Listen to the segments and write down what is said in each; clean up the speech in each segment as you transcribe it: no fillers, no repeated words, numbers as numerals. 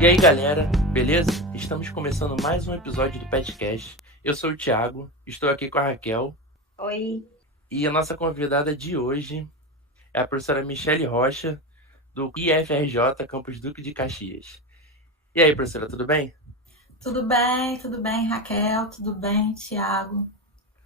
E aí, galera, beleza? Estamos começando mais um episódio do Petcast. Eu sou o Thiago, estou aqui com a Raquel Oi. e a nossa convidada de hoje é a professora Michele Rocha, do IFRJ Campus Duque de Caxias. E aí, professora, tudo bem? Tudo bem, Raquel, tudo bem, Thiago.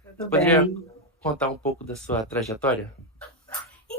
Você Tudo poderia bem. contar um pouco da sua trajetória?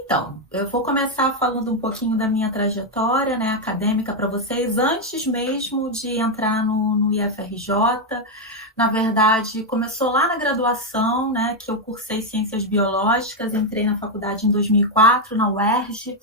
Então, eu vou começar falando um pouquinho da minha trajetória, né, acadêmica para vocês, antes mesmo de entrar no IFRJ. Na verdade, começou lá na graduação, né, que eu cursei Ciências Biológicas, entrei na faculdade em 2004, na UERJ,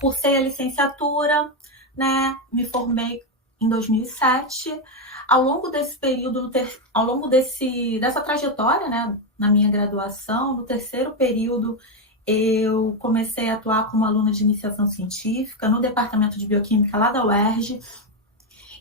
cursei a licenciatura, né, me formei em 2007. Ao longo desse período, ao longo dessa trajetória, né, na minha graduação, no terceiro período, eu comecei a atuar como aluna de iniciação científica no departamento de bioquímica lá da UERJ,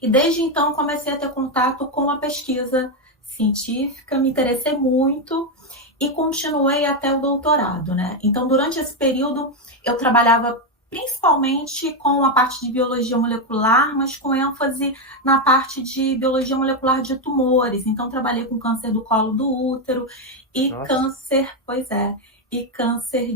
e desde então comecei a ter contato com a pesquisa científica, me interessei muito e continuei até o doutorado, né? Então, durante esse período, eu trabalhava principalmente com a parte de biologia molecular, mas com ênfase na parte de biologia molecular de tumores. Então, trabalhei com câncer do colo do útero e Nossa, câncer, pois é, e câncer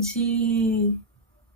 de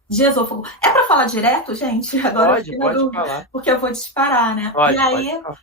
esôfago. É para falar direto, gente? Agora eu fiquei na pode dúvida, falar. porque eu vou disparar, né? E Pode aí, falar.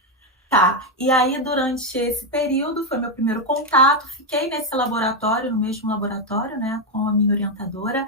tá. E aí, durante esse período, foi meu primeiro contato. Fiquei nesse laboratório, no mesmo laboratório, né, com a minha orientadora,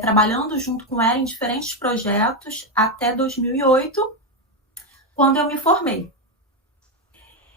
trabalhando junto com ela em diferentes projetos até 2008, quando eu me formei.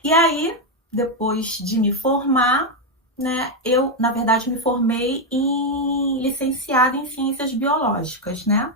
E aí, depois de me formar, né, eu, na verdade, me formei em licenciada em Ciências Biológicas, né?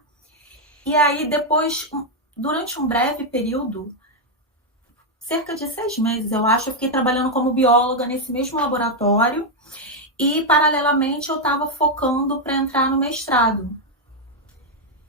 E aí, depois, durante um breve período, cerca de 6 meses, eu acho, eu fiquei trabalhando como bióloga nesse mesmo laboratório e, paralelamente, eu estava focando para entrar no mestrado.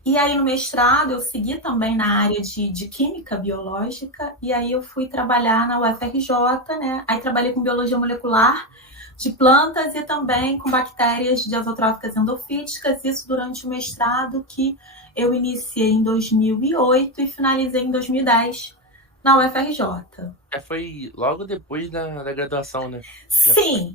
E aí, no mestrado, eu segui também na área de química biológica, e aí eu fui trabalhar na UFRJ, né? Aí trabalhei com biologia molecular de plantas e também com bactérias diazotróficas endofíticas, isso durante o mestrado que eu iniciei em 2008 e finalizei em 2010 na UFRJ. Foi logo depois da graduação, né? Já foi Sim,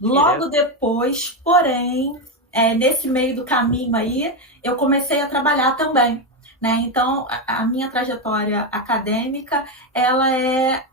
logo direto. depois, porém, nesse meio do caminho aí, eu comecei a trabalhar também, né? Então, a minha trajetória acadêmica, ela é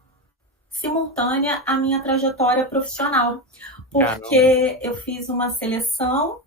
simultânea à minha trajetória profissional, Caramba. porque eu fiz uma seleção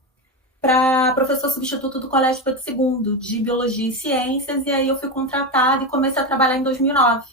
para professor substituto do Colégio Pedro II, de Biologia e Ciências, e aí eu fui contratada e comecei a trabalhar em 2009.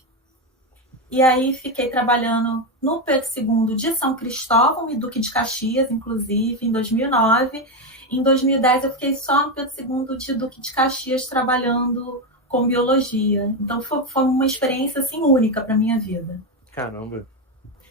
E aí fiquei trabalhando no Pedro II de São Cristóvão e Duque de Caxias, inclusive, em 2009. Em 2010 eu fiquei só no Pedro II de Duque de Caxias trabalhando com biologia. Então foi uma experiência assim única para minha vida. Caramba.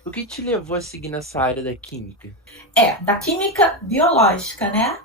O que te levou a seguir nessa área da química? Da química biológica, né?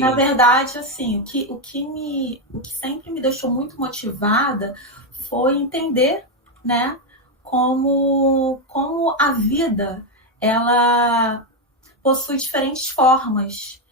Na Sim, verdade, assim, o que sempre me deixou muito motivada foi entender, né, como a vida ela possui diferentes formas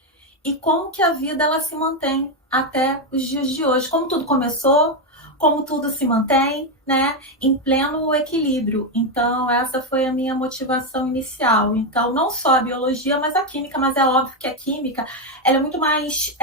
e como que a vida ela se mantém até os dias de hoje. Como tudo começou, como tudo se mantém, né, em pleno equilíbrio. Então, essa foi a minha motivação inicial. Então, não só a biologia, mas a química, mas é óbvio que a química ela é muito mais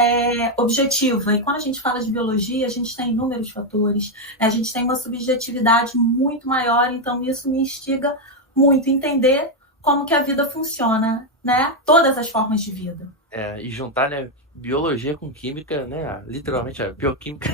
objetiva. E quando a gente fala de biologia, a gente tem inúmeros fatores, né? A gente tem uma subjetividade muito maior, então isso me instiga muito a entender como que a vida funciona, né? Todas as formas de vida. e juntar, né, biologia com química, né, literalmente a bioquímica,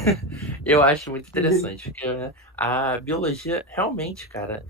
eu acho muito interessante, porque, né, a biologia realmente, cara,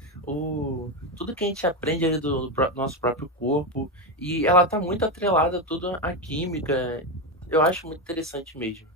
tudo que a gente aprende ali do nosso próprio corpo, e ela tá muito atrelada tudo à química, eu acho muito interessante mesmo.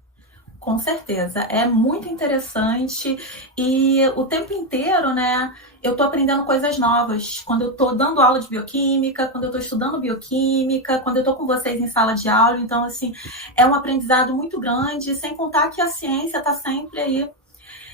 Com certeza, é muito interessante e o tempo inteiro, né? Eu tô aprendendo coisas novas. Quando eu tô dando aula de bioquímica, quando eu tô estudando bioquímica, quando eu tô com vocês em sala de aula, então assim, é um aprendizado muito grande, sem contar que a ciência está sempre aí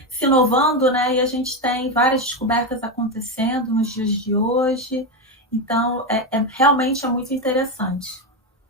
se inovando, né? E a gente tem várias descobertas acontecendo nos dias de hoje. Então, realmente é muito interessante.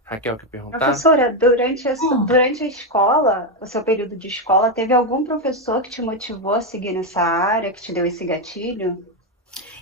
Raquel, quer perguntar? Professora, Hum. durante a escola, o seu período de escola, teve algum professor que te motivou a seguir nessa área, que te deu esse gatilho?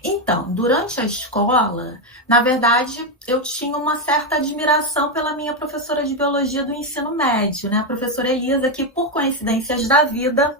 Então, durante a escola, na verdade, eu tinha uma certa admiração pela minha professora de biologia do ensino médio, né? A professora Elisa, que por coincidências da vida,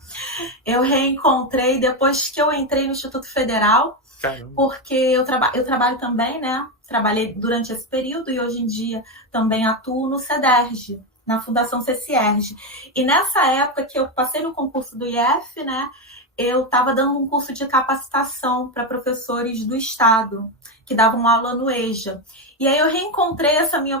eu reencontrei depois que eu entrei no Instituto Federal, Caramba. porque eu trabalho também, né? Trabalhei durante esse período e hoje em dia também atuo no CEDERJ, na Fundação CCIERJ. E nessa época que eu passei no concurso do IF, né? Eu estava dando um curso de capacitação para professores do Estado, que davam aula no EJA. E aí eu reencontrei essa minha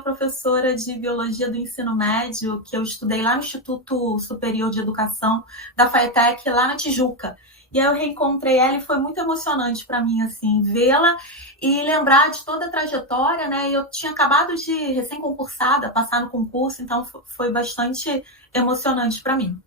professora de biologia do ensino médio, que eu estudei lá no Instituto Superior de Educação da FATEC, lá na Tijuca. E aí eu reencontrei ela e foi muito emocionante para mim, assim, vê-la e lembrar de toda a trajetória, né? Eu tinha acabado de, recém-concursada, passar no concurso, então foi bastante emocionante para mim.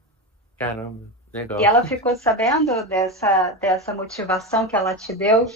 Caramba, E legal. ela ficou sabendo dessa motivação que ela te deu?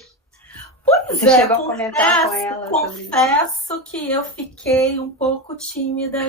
Pois Você é, chegou a comentar com ela sobre isso? confesso que eu fiquei um pouco tímida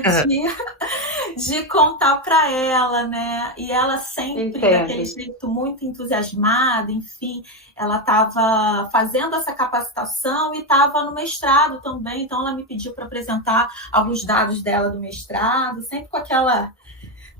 de contar para ela, né? E ela sempre Entendo. daquele jeito muito entusiasmada, enfim, ela estava fazendo essa capacitação e estava no mestrado também, então ela me pediu para apresentar alguns dados dela do mestrado, sempre com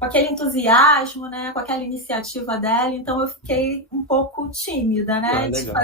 aquele entusiasmo, né, com aquela iniciativa dela, então eu fiquei um pouco tímida, Ah, né, legal.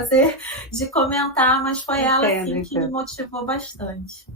de comentar, mas foi ela Entendo, assim que me entendo. motivou bastante.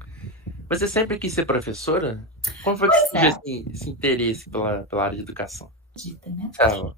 Você sempre quis ser professora? Como foi que Pois surgiu é, esse interesse pela área de educação? dita, né? Sabe?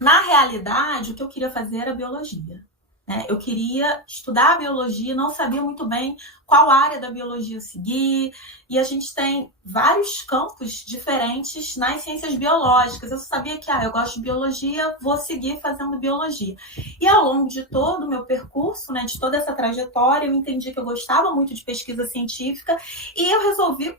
Na realidade, o que eu queria fazer era biologia. Né? Eu queria estudar biologia, não sabia muito bem qual área da biologia seguir, e a gente tem vários campos diferentes nas ciências biológicas. Eu sabia que eu gosto de biologia, vou seguir fazendo biologia. E ao longo de todo o meu percurso, né, de toda essa trajetória, eu entendi que eu gostava muito de pesquisa científica e eu resolvi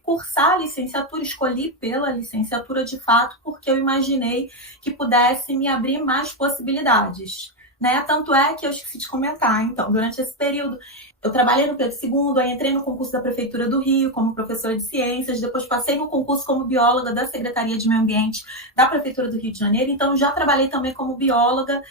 cursar a licenciatura, escolhi pela licenciatura de fato, porque eu imaginei que pudesse me abrir mais possibilidades. Né? Tanto é que eu esqueci de comentar. Então, durante esse período, eu trabalhei no Pedro II, aí entrei no concurso da Prefeitura do Rio como professora de ciências, depois passei no concurso como bióloga da Secretaria de Meio Ambiente da Prefeitura do Rio de Janeiro, então já trabalhei também como bióloga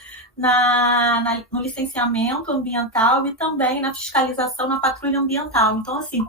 no licenciamento ambiental e também na fiscalização na patrulha ambiental. Então, assim,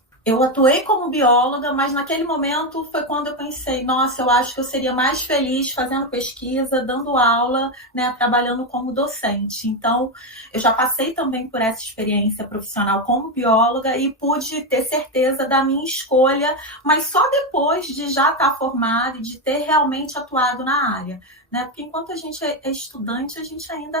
eu atuei como bióloga, mas naquele momento foi quando eu pensei, nossa, eu acho que eu seria mais feliz fazendo pesquisa, dando aula, né, trabalhando como docente. Então, eu já passei também por essa experiência profissional como bióloga e pude ter certeza da minha escolha, mas só depois de já estar formada e de ter realmente atuado na área, né? Porque enquanto a gente é estudante, a gente ainda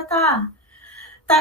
está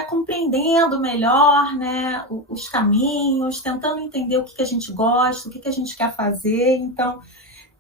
compreendendo melhor, né, os caminhos, tentando entender o que a gente gosta, o que a gente quer fazer. Então,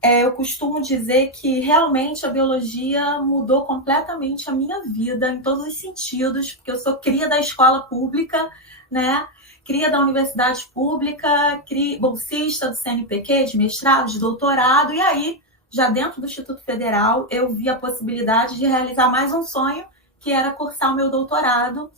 eu costumo dizer que realmente a biologia mudou completamente a minha vida em todos os sentidos, porque eu sou cria da escola pública, né? Cria da universidade pública, bolsista do CNPq, de mestrado, de doutorado, e aí, já dentro do Instituto Federal, eu vi a possibilidade de realizar mais um sonho, que era cursar o meu doutorado.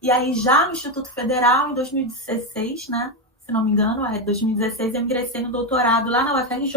E aí, já no Instituto Federal, em 2016, né? Se não me engano, 2016, eu ingressei no doutorado lá na UFRJ,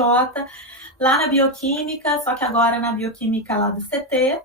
lá na Bioquímica, só que agora na Bioquímica lá do CT.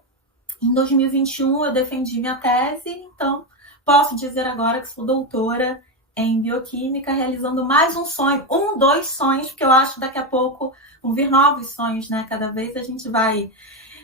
Em 2021, eu defendi minha tese, então posso dizer agora que sou doutora em Bioquímica, realizando mais um sonho, dois sonhos, porque eu acho que daqui a pouco vão vir novos sonhos, né? Cada vez a gente vai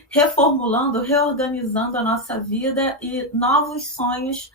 reformulando, reorganizando a nossa vida e novos sonhos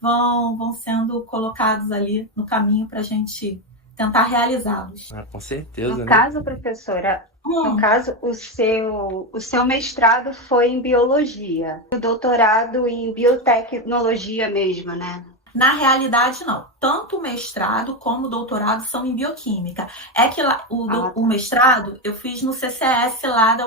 vão sendo colocados ali no caminho para a gente tentar realizá-los. Ah, com No certeza, né? caso, professora, no Hum, caso, o seu mestrado foi em biologia, o doutorado em biotecnologia mesmo, né? Na realidade, não. Tanto o mestrado como o doutorado são em bioquímica. É que lá, Ah, o tá. mestrado eu fiz no CCS lá da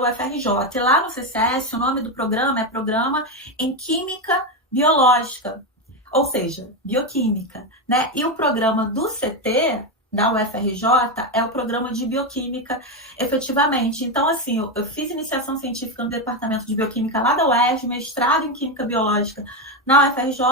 UFRJ. E lá no CCS, o nome do programa é Programa em Química Biológica, ou seja, bioquímica. Né? E o programa do CT da UFRJ é o programa de bioquímica, efetivamente. Então, assim, eu fiz iniciação científica no departamento de bioquímica lá da UERJ, mestrado em química biológica na UFRJ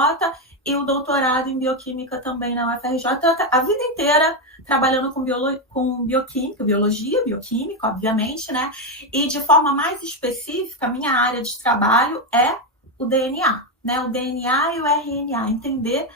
e o doutorado em bioquímica também na UFRJ. Então, a vida inteira trabalhando com bioquímica, biologia, bioquímica, obviamente, né? E de forma mais específica, a minha área de trabalho é o DNA, né? O DNA e o RNA, entender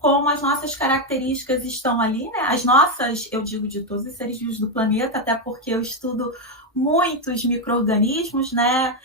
como as nossas características estão ali, né? As nossas, eu digo de todos os seres vivos do planeta, até porque eu estudo muitos micro-organismos, né?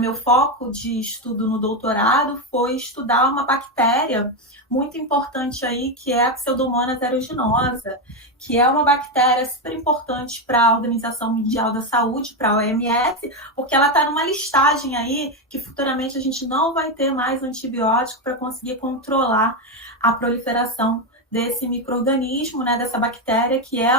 Meu foco de estudo no doutorado foi estudar uma bactéria muito importante aí, que é a Pseudomonas aeruginosa, que é uma bactéria super importante para a Organização Mundial da Saúde, para a OMS, porque ela está numa listagem aí que futuramente a gente não vai ter mais antibiótico para conseguir controlar a proliferação desse micro-organismo, né, dessa bactéria, que é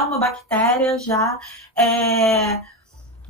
uma bactéria já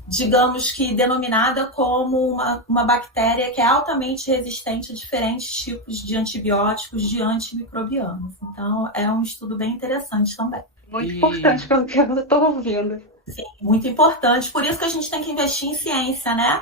digamos que denominada como uma bactéria que é altamente resistente a diferentes tipos de antibióticos, de antimicrobianos. Então, é um estudo bem interessante também. Muito importante pelo que eu estou ouvindo. Sim, muito importante. Por isso que a gente tem que investir em ciência, né?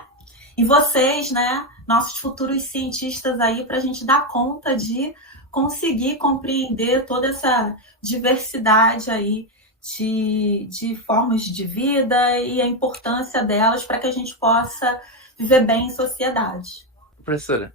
E vocês, né, nossos futuros cientistas aí, para a gente dar conta de conseguir compreender toda essa diversidade aí de formas de vida e a importância delas para que a gente possa viver bem em sociedade. Professora,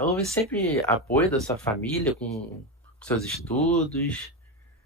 houve sempre apoio da sua família com seus estudos?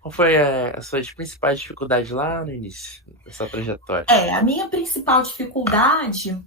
Qual foi as suas principais dificuldades lá no início da sua trajetória? A minha principal dificuldade,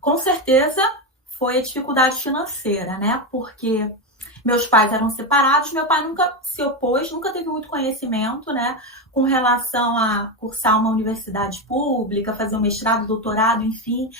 com certeza, foi a dificuldade financeira, né? Porque meus pais eram separados, meu pai nunca se opôs, nunca teve muito conhecimento, né, com relação a cursar uma universidade pública, fazer um mestrado, doutorado, enfim,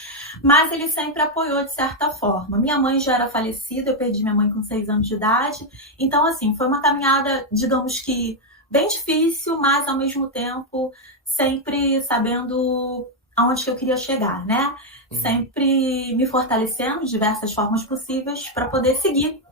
mas ele sempre apoiou de certa forma. Minha mãe já era falecida, eu perdi minha mãe com 6 anos de idade, então, assim, foi uma caminhada, digamos que, bem difícil, mas, ao mesmo tempo, sempre sabendo aonde que eu queria chegar, né? Sempre me fortalecendo de diversas formas possíveis para poder seguir.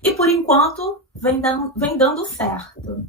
E, por enquanto, vem dando certo.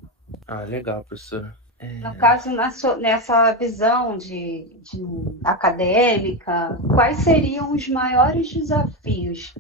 Ah, legal, professora. No caso, nessa visão de acadêmica, quais seriam os maiores desafios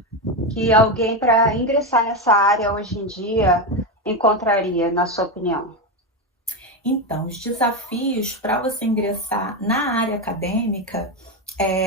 que alguém, para ingressar nessa área hoje em dia, encontraria, na sua opinião? Então, os desafios para você ingressar na área acadêmica,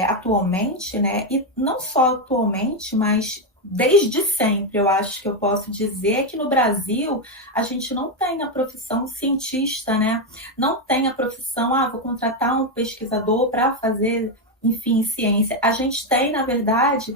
atualmente, né, e não só atualmente, mas desde sempre, eu acho que eu posso dizer que no Brasil a gente não tem a profissão cientista, né? Não tem a profissão, vou contratar um pesquisador para fazer, enfim, ciência. A gente tem, na verdade,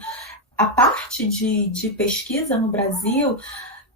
a parte de pesquisa no Brasil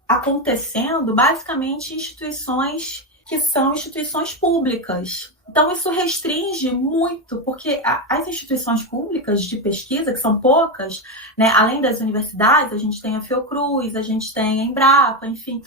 acontecendo basicamente em instituições que são instituições públicas. Então, isso restringe muito, porque as instituições públicas de pesquisa, que são poucas, né, além das universidades, a gente tem a Fiocruz, a gente tem a Embrapa, enfim,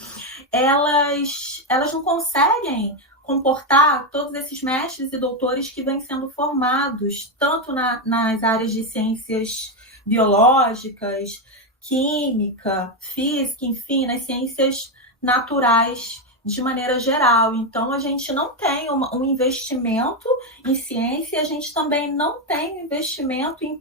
elas não conseguem comportar todos esses mestres e doutores que vêm sendo formados, tanto nas áreas de ciências biológicas, química, física, enfim, nas ciências naturais de maneira geral. Então, a gente não tem um investimento em ciência, a gente também não tem investimento em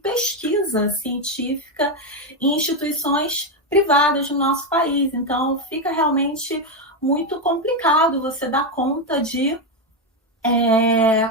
pesquisa científica em instituições privadas no nosso país. Então, fica realmente muito complicado você dar conta de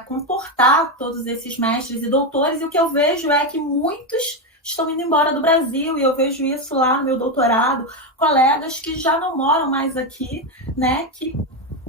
comportar todos esses mestres e doutores, e o que eu vejo é que muitos estão indo embora do Brasil, e eu vejo isso lá no meu doutorado, colegas que já não moram mais aqui, né, que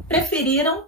preferiram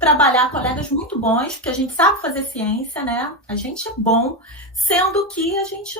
trabalhar, colegas muito bons, porque a gente sabe fazer ciência, né, a gente é bom, sendo que a gente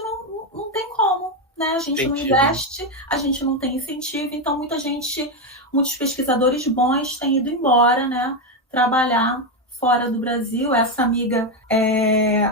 não tem como, né, a gente não investe, a gente não tem incentivo, então muitos pesquisadores bons têm ido embora, né, trabalhar fora do Brasil. Essa amiga,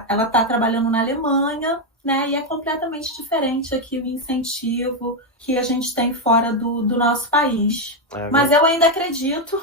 ela está trabalhando na Alemanha, né? E é completamente diferente aqui o incentivo que a gente tem fora do nosso país. Mas eu ainda acredito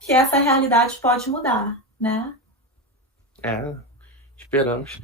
que essa realidade pode mudar, né? Esperamos.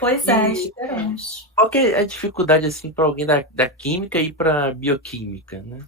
Pois é, esperamos. Qual que é a dificuldade, assim, para alguém da química ir para bioquímica, né?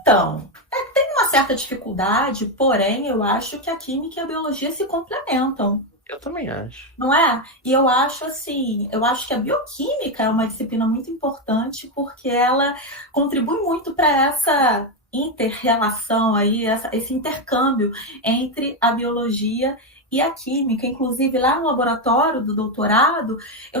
Então, tem uma certa dificuldade, porém, eu acho que a química e a biologia se complementam. Eu também acho. Não é? E eu acho assim, eu acho que a bioquímica é uma disciplina muito importante porque ela contribui muito para essa inter-relação aí, esse intercâmbio entre a biologia e a química. Inclusive, lá no laboratório do doutorado, eu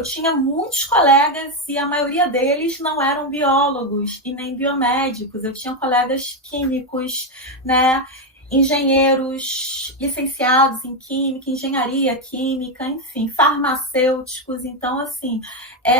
tinha muitos colegas e a maioria deles não eram biólogos e nem biomédicos. Eu tinha colegas químicos, né? Engenheiros licenciados em química, engenharia química, enfim, farmacêuticos. Então, assim,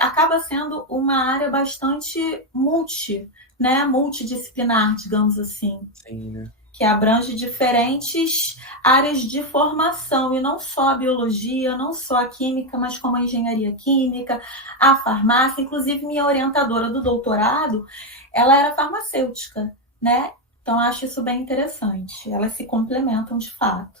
acaba sendo uma área bastante multidisciplinar, digamos assim. Sim, né? Que abrange diferentes áreas de formação, e não só a biologia, não só a química, mas como a engenharia química, a farmácia. Inclusive, minha orientadora do doutorado, ela era farmacêutica, né? Então, acho isso bem interessante. Elas se complementam de fato.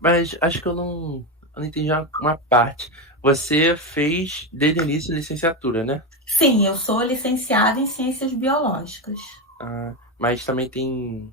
Mas acho que eu não entendi uma parte. Você fez desde o início licenciatura, né? Sim, eu sou licenciada em Ciências Biológicas. Mas também tem...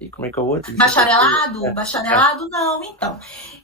E como é que é o outro? Bacharelado? Bacharelado não, então.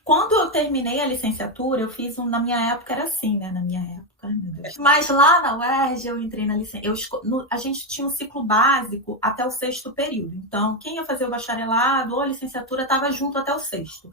Quando eu terminei a licenciatura, eu fiz na minha época era assim, né? Na minha época, ai meu Deus. Mas lá na UERJ eu entrei na licenciatura. A gente tinha um ciclo básico até o 6º período. Então, quem ia fazer o bacharelado ou a licenciatura estava junto até o 6º.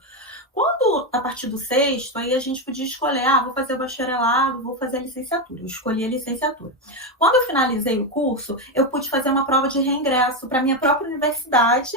Quando, a partir do 6º, aí a gente podia escolher, vou fazer o bacharelado, vou fazer a licenciatura. Eu escolhi a licenciatura. Quando eu finalizei o curso, eu pude fazer uma prova de reingresso para a minha própria universidade,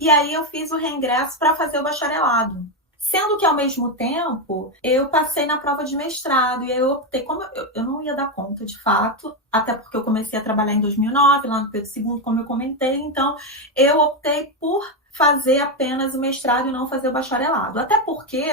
e aí eu fiz o reingresso para fazer o bacharelado. Sendo que, ao mesmo tempo, eu passei na prova de mestrado, e aí eu optei, como eu não ia dar conta, de fato, até porque eu comecei a trabalhar em 2009, lá no Pedro II, como eu comentei, então eu optei por fazer apenas o mestrado e não fazer o bacharelado. Até porque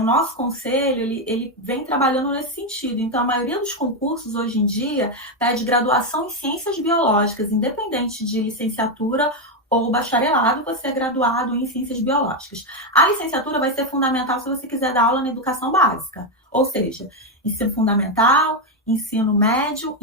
o nosso conselho ele vem trabalhando nesse sentido. Então, a maioria dos concursos, hoje em dia, pede graduação em ciências biológicas, independente de licenciatura ou bacharelado, você é graduado em ciências biológicas. A licenciatura vai ser fundamental se você quiser dar aula na educação básica, ou seja, ensino fundamental, ensino médio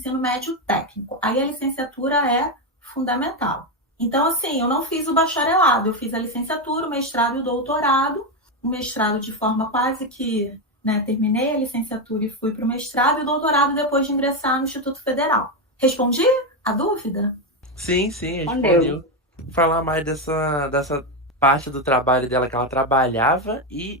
técnico. Aí a licenciatura é fundamental. Então, assim, eu não fiz o bacharelado, eu fiz a licenciatura, o mestrado e o doutorado. O mestrado de forma quase que, terminei a licenciatura e fui para o mestrado, e o doutorado depois de ingressar no Instituto Federal. Respondi a dúvida? Sim, respondeu. Falar mais dessa parte do trabalho dela, que ela trabalhava e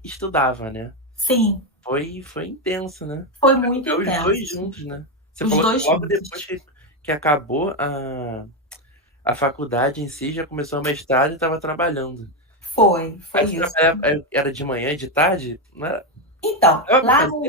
estudava, né? Sim. Foi intenso, né? Foi muito intenso. Os dois juntos, né? Você Os falou dois que logo juntos. depois que acabou a faculdade em si, já começou o mestrado e estava trabalhando. Foi isso. Era de manhã, de tarde? Não era... Então, lá no...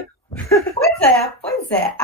Pois é.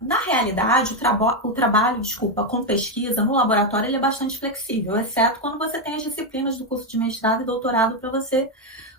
Na realidade, o trabalho, com pesquisa no laboratório ele é bastante flexível, exceto quando você tem as disciplinas do curso de mestrado e doutorado para você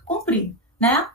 cumprir, né?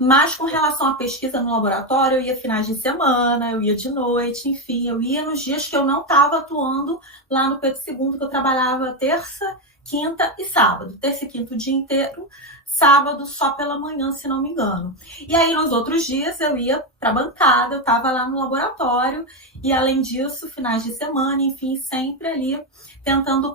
Mas com relação à pesquisa no laboratório, eu ia finais de semana, eu ia de noite, enfim, eu ia nos dias que eu não estava atuando lá no Pedro II, que eu trabalhava terça, quinta e sábado. Terça e quinta o dia inteiro, sábado só pela manhã, se não me engano. E aí, nos outros dias, eu ia para a bancada, eu estava lá no laboratório, e além disso, finais de semana, enfim, sempre ali tentando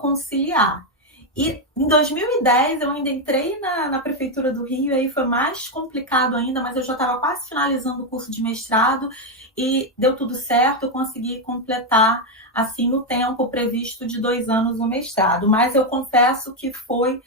conciliar. E em 2010, eu ainda entrei na Prefeitura do Rio, aí foi mais complicado ainda, mas eu já estava quase finalizando o curso de mestrado, e deu tudo certo, eu consegui completar, assim, no tempo previsto de 2 anos o mestrado. Mas eu confesso que foi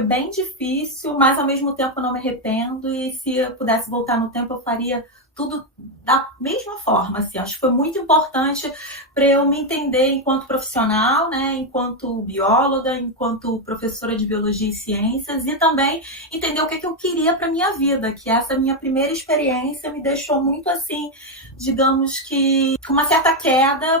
bem difícil, mas ao mesmo tempo eu não me arrependo, e se eu pudesse voltar no tempo, eu faria tudo da mesma forma, assim. Acho que foi muito importante para eu me entender enquanto profissional, né, enquanto bióloga, enquanto professora de biologia e ciências, e também entender o que eu queria para minha vida, que essa minha primeira experiência me deixou muito, assim, digamos que com uma certa queda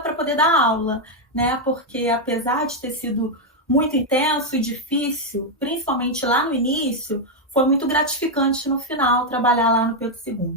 para poder dar aula, né, porque apesar de ter sido muito intenso e difícil, principalmente lá no início, foi muito gratificante no final trabalhar lá no Pedro II.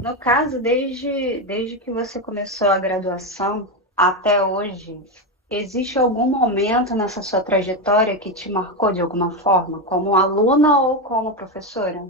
No caso, desde que você começou a graduação até hoje, existe algum momento nessa sua trajetória que te marcou de alguma forma, como aluna ou como professora?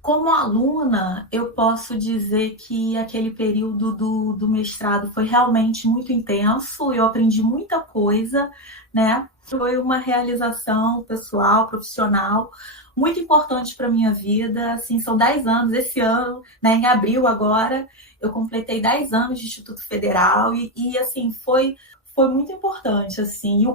Como aluna, eu posso dizer que aquele período do mestrado foi realmente muito intenso, eu aprendi muita coisa, né? Foi uma realização pessoal, profissional, muito importante para minha vida. Assim, são 10 anos esse ano, né, em abril agora, eu completei 10 anos de Instituto Federal e assim, foi muito importante, assim. E o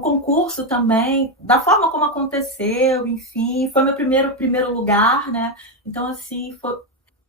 concurso também, da forma como aconteceu, enfim, foi meu primeiro lugar, né? Então, assim, foi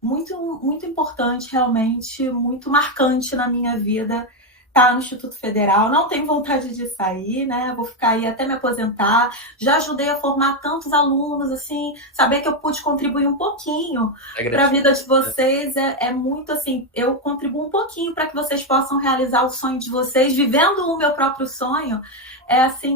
muito importante, realmente, muito marcante na minha vida estar no Instituto Federal. Não tenho vontade de sair, né? Vou ficar aí até me aposentar. Já ajudei a formar tantos alunos, assim, saber que eu pude contribuir um pouquinho para a vida de vocês é muito assim. Eu contribuo um pouquinho para que vocês possam realizar o sonho de vocês, vivendo o meu próprio sonho. É assim,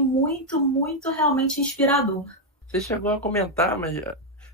muito realmente inspirador. Você chegou a comentar, mas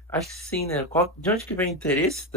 acho que sim, né? De onde que vem o interesse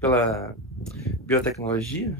pela biotecnologia?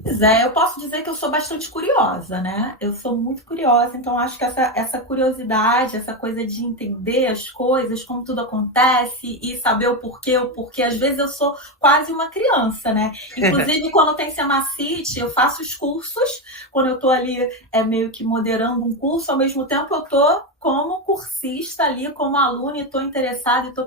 Pois é, eu posso dizer que eu sou bastante curiosa, né? Eu sou muito curiosa, então acho que essa curiosidade, essa coisa de entender as coisas, como tudo acontece e saber o porquê, às vezes eu sou quase uma criança, né? Inclusive, quando tem Semacite, eu faço os cursos, quando eu tô ali meio que moderando um curso, ao mesmo tempo eu tô como cursista ali, como aluna, e estou interessada, e estou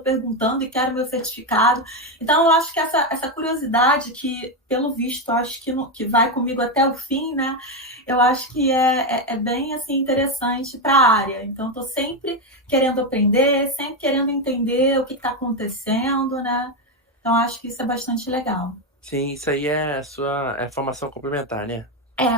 perguntando, e quero meu certificado. Então, eu acho que essa curiosidade, que, pelo visto, acho que vai comigo até o fim, né? Eu acho que é bem, assim, interessante para a área. Então, estou sempre querendo aprender, sempre querendo entender o que está acontecendo, né? Então, acho que isso é bastante legal. Sim, isso aí é a sua formação complementar, né?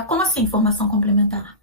Como assim, formação complementar?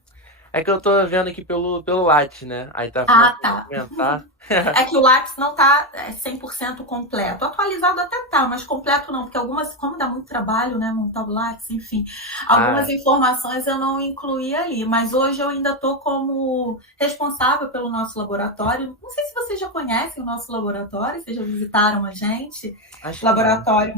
É que eu tô vendo aqui pelo Lattes, né? Aí tá Ah, tá. comentar. É que o Lattes não tá 100% completo. Atualizado até tá, mas completo não, porque algumas, como dá muito trabalho, né, montar o Lattes, enfim, algumas informações eu não incluí ali, mas hoje eu ainda tô como responsável pelo nosso laboratório. Não sei se vocês já conhecem o nosso laboratório, vocês já visitaram a gente. Laboratório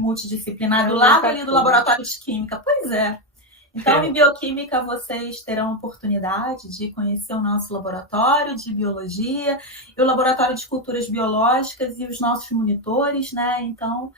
multidisciplinar, do lado ali do laboratório de química. Pois é. Então, em bioquímica, vocês terão a oportunidade de conhecer o nosso laboratório de biologia e o laboratório de culturas biológicas e os nossos monitores, né? Então,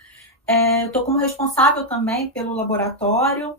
eu estou como responsável também pelo laboratório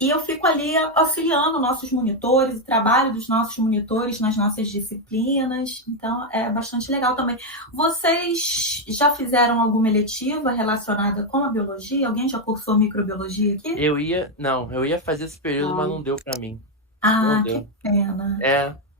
e eu fico ali auxiliando nossos monitores, o trabalho dos nossos monitores nas nossas disciplinas. Então, é bastante legal também. Vocês já fizeram alguma eletiva relacionada com a biologia? Alguém já cursou microbiologia aqui? Eu ia fazer esse período, mas não deu para mim. Ah, que pena.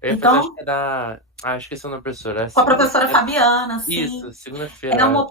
Eu ia fazer, acho que esqueci o nome da professora. Com a professora Fabiana, sim. Isso, segunda-feira. É uma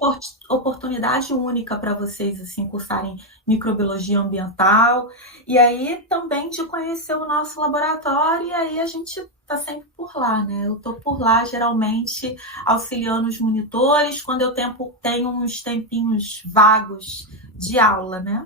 oportunidade única para vocês, assim, cursarem microbiologia ambiental. E aí também de conhecer o nosso laboratório, e aí a gente está sempre por lá, né? Eu estou por lá, geralmente, auxiliando os monitores, quando eu tenho uns tempinhos vagos de aula, né?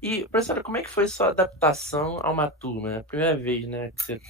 E, professora, como é que foi sua adaptação a uma turma? É a primeira vez, né, que você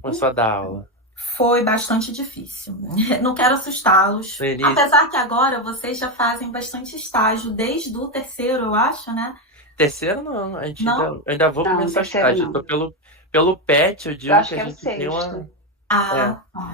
começou a dar aula. Foi bastante difícil. Não quero assustá-los. Apesar que agora vocês já fazem bastante estágio, desde o terceiro, eu acho, né? Terceiro não, a gente ainda vou começar estágio. Eu tô pelo PET, eu digo que a gente tem uma...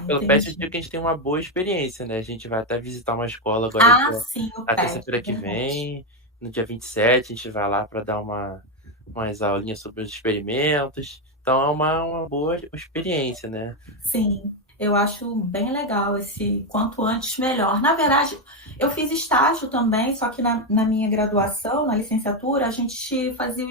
pelo PET eu digo que a gente tem uma boa experiência, né? A gente vai até visitar uma escola agora sim, na terça-feira que vem, no dia 27, a gente vai lá para dar umas aulinhas sobre os experimentos. Então é uma boa experiência, né? Sim, eu acho bem legal esse quanto antes melhor. Na verdade, eu fiz estágio também, só que na minha graduação, na licenciatura, a gente fazia o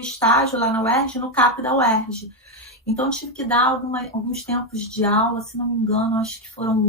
estágio lá na UERJ, no CAP da UERJ. Então, tive que dar alguns tempos de aula, se não me engano, acho que foram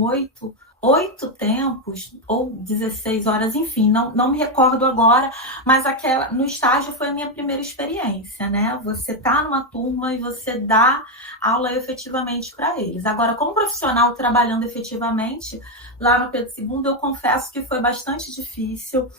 8 tempos, ou 16 horas, enfim, não me recordo agora, mas no estágio foi a minha primeira experiência, né? Você tá numa turma e você dá aula efetivamente para eles. Agora, como profissional trabalhando efetivamente lá no Pedro II, eu confesso que foi bastante difícil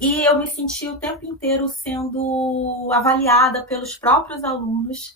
e eu me senti o tempo inteiro sendo avaliada pelos próprios alunos,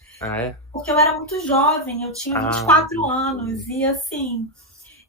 porque eu era muito jovem, eu tinha 24 anos e assim...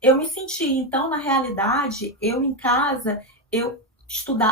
Eu me senti, então, na realidade, eu em casa, eu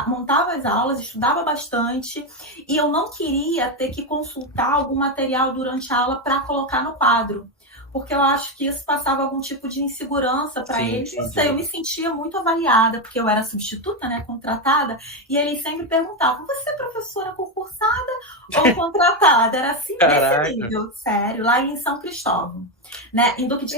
montava as aulas, estudava bastante, e eu não queria ter que consultar algum material durante a aula para colocar no quadro, porque eu acho que isso passava algum tipo de insegurança para eles. Não sei, eu me sentia muito avaliada, porque eu era substituta, né, contratada, e eles sempre perguntavam, você é professora concursada ou contratada? Era assim, nesse nível, sério, lá em São Cristóvão. Né? Em Duque de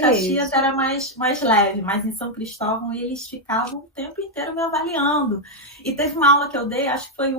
Caxias Isso. era mais leve, mas em São Cristóvão eles ficavam o tempo inteiro me avaliando. E teve uma aula que eu dei, acho que foi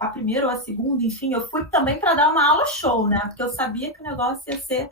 a primeira ou a segunda, enfim, eu fui também para dar uma aula show, né? Porque eu sabia que o negócio ia ser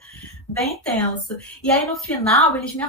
bem intenso. E aí no final eles me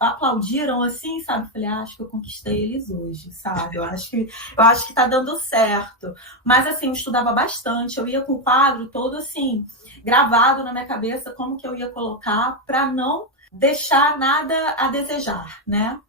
aplaudiram assim, sabe? Eu falei, acho que eu conquistei eles hoje, sabe? Eu acho que tá dando certo. Mas assim, eu estudava bastante, eu ia com o quadro todo assim, gravado na minha cabeça como que eu ia colocar para não deixar nada a desejar, né?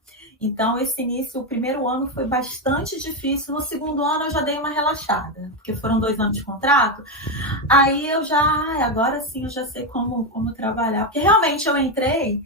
Então, esse início, o primeiro ano foi bastante difícil. No segundo ano, eu já dei uma relaxada, porque foram 2 anos de contrato. Aí eu já, agora sim, eu já sei como trabalhar. Porque realmente eu entrei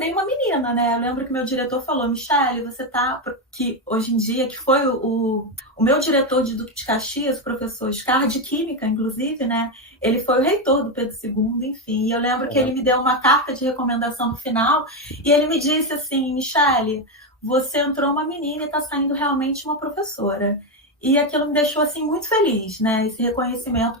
uma menina, né? Eu lembro que meu diretor falou, Michele, você tá... Que hoje em dia, que foi o meu diretor de Duque de Caxias, o professor Scar, de Química, inclusive, né? Ele foi o reitor do Pedro II, enfim. E eu lembro que ele me deu uma carta de recomendação no final e ele me disse assim, Michele, você entrou uma menina e está saindo realmente uma professora. E aquilo me deixou assim muito feliz, né? Esse reconhecimento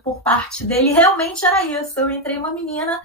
por parte dele. Realmente era isso. Eu entrei uma menina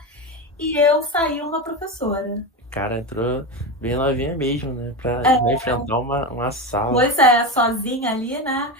e eu saí uma professora. Cara, entrou bem novinha mesmo, né? Pra enfrentar uma sala. Pois é, sozinha ali, né?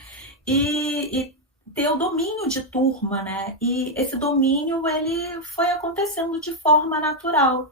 E ter o domínio de turma, né? E esse domínio, ele foi acontecendo de forma natural,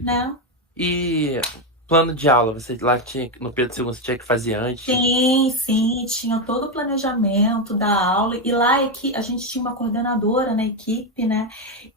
né? E plano de aula, você lá tinha, no Pedro II, você tinha que fazer antes? Sim, tinha todo o planejamento da aula. E lá a gente tinha uma coordenadora na equipe, né?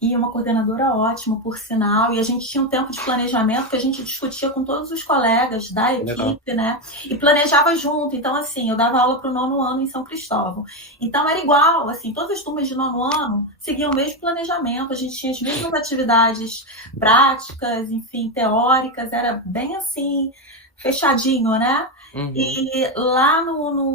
E uma coordenadora ótima, por sinal. E a gente tinha um tempo de planejamento que a gente discutia com todos os colegas da Legal. equipe, né? E planejava junto. Então, assim, eu dava aula para o 9º ano em São Cristóvão. Então, era igual, assim, todas as turmas de 9º ano seguiam o mesmo planejamento. A gente tinha as mesmas atividades práticas, enfim, teóricas. Era bem assim, fechadinho, né? Uhum. E lá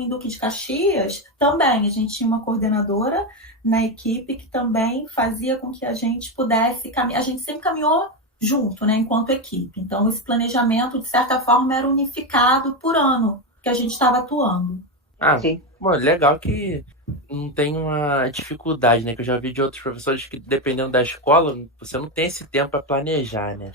em Duque de Caxias, também, a gente tinha uma coordenadora na equipe que também fazia com que a gente pudesse caminhar. A gente sempre caminhou junto, né, enquanto equipe. Então, esse planejamento, de certa forma, era unificado por ano que a gente estava atuando. Ah, Sim. bom, legal que não tem uma dificuldade, né? Que eu já vi de outros professores que, dependendo da escola, você não tem esse tempo para planejar, né?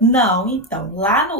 Não, então,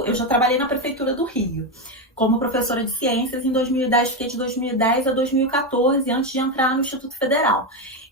eu já trabalhei na Prefeitura do Rio como professora de ciências em 2010, fiquei de 2010 a 2014, antes de entrar no Instituto Federal.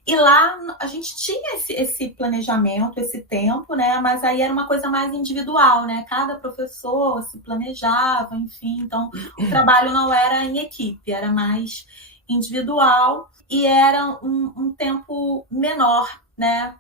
E lá a gente tinha esse planejamento, esse tempo, né? Mas aí era uma coisa mais individual, né? Cada professor se planejava, enfim. Então, o trabalho não era em equipe, era mais individual e era um tempo menor, né?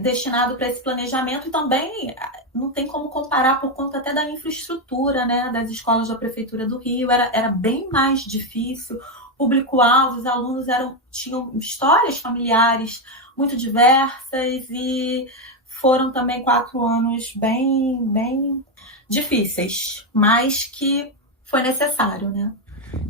Destinado para esse planejamento e também não tem como comparar por conta até da infraestrutura, né, das escolas da Prefeitura do Rio, era bem mais difícil, público-alvo, os alunos tinham histórias familiares muito diversas e foram também 4 anos bem, bem difíceis, mas que foi necessário, né?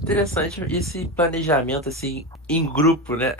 Interessante esse planejamento, assim, em grupo, né?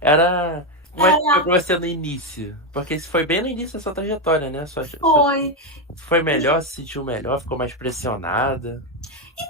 Era... Como é que foi pra você no início? Porque isso foi bem no início da sua trajetória, né? Foi. Foi melhor, se sentiu melhor, ficou mais pressionada?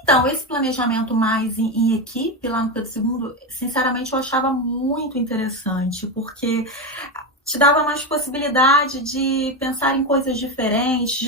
Então, esse planejamento mais em equipe lá no Pedro II, sinceramente, eu achava muito interessante, porque te dava mais possibilidade de pensar em coisas diferentes,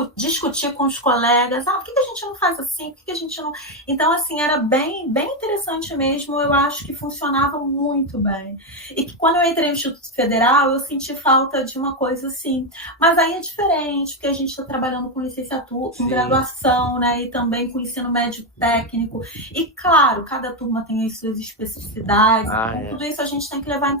discutir com os colegas, por que a gente não faz assim, por que a gente não... Então, assim, era bem, bem interessante mesmo, eu acho que funcionava muito bem. E que quando eu entrei no Instituto Federal, eu senti falta de uma coisa assim, mas aí é diferente, porque a gente está trabalhando com licenciatura, com graduação, né, e também com ensino médio técnico, e claro, cada turma tem as suas especificidades, então, tudo isso a gente tem que levar em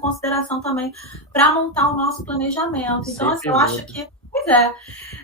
consideração também para montar o nosso planejamento. Então, assim, eu acho que, pois é,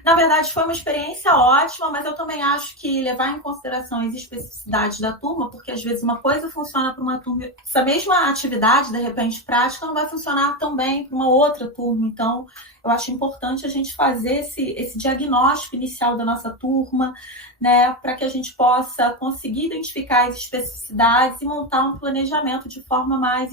na verdade foi uma experiência ótima, mas eu também acho que levar em consideração as especificidades da turma, porque às vezes uma coisa funciona para uma turma, essa mesma atividade, de repente, prática, não vai funcionar tão bem para uma outra turma. Então, eu acho importante a gente fazer esse diagnóstico inicial da nossa turma, né, para que a gente possa conseguir identificar as especificidades e montar um planejamento de forma mais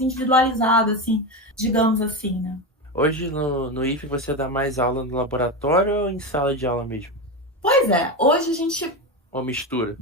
individualizada, assim, digamos assim, né? Hoje no IFE você dá mais aula no laboratório ou em sala de aula mesmo? Pois é, hoje a gente... Ou mistura?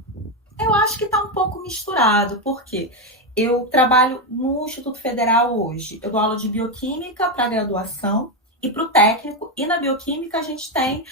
Eu acho que está um pouco misturado, porque eu trabalho no Instituto Federal hoje. Eu dou aula de bioquímica para graduação e para o técnico. E na bioquímica a gente tem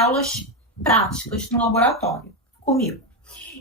aulas práticas no laboratório comigo.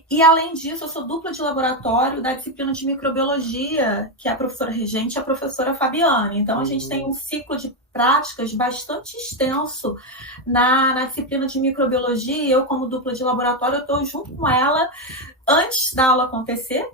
E, além disso, eu sou dupla de laboratório da disciplina de microbiologia, que é a professora regente e a professora Fabiane. Então, a gente tem um ciclo de práticas bastante extenso na disciplina de microbiologia. Eu, como dupla de laboratório, eu estou junto com ela antes da aula acontecer,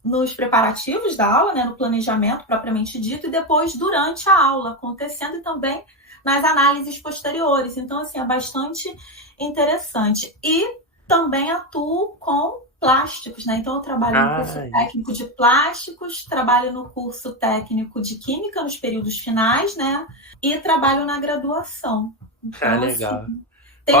nos preparativos da aula, né, no planejamento propriamente dito, e depois durante a aula acontecendo, e também nas análises posteriores. Então, assim, é bastante interessante. E também atuo com plásticos, né? Então, eu trabalho no curso técnico de plásticos, trabalho no curso técnico de química nos períodos finais, né? E trabalho na graduação. Então, legal. Assim, tem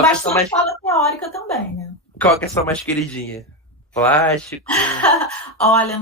bastante aula teórica também, né? Qual que é a sua mais queridinha? Plástico? Olha,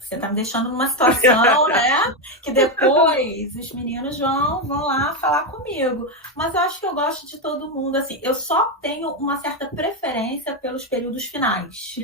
você tá me deixando numa situação, né? Que depois os meninos vão lá falar comigo. Mas eu acho que eu gosto de todo mundo. Assim, eu só tenho uma certa preferência pelos períodos finais.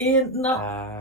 E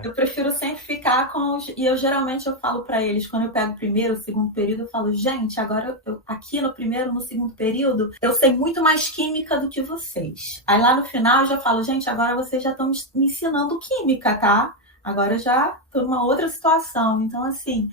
eu prefiro sempre ficar com os... E geralmente eu falo para eles, quando eu pego o primeiro, o segundo período, eu falo, gente, agora aqui no primeiro, no segundo período, eu sei muito mais química do que vocês. Aí lá no final eu já falo, gente, agora vocês já estão me ensinando química, tá? Agora eu já tô numa outra situação. Então, assim,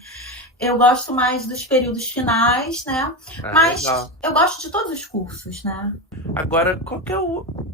eu gosto mais dos períodos finais, né? Mas legal. Eu gosto de todos os cursos, né? Agora, qual que é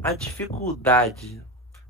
a dificuldade,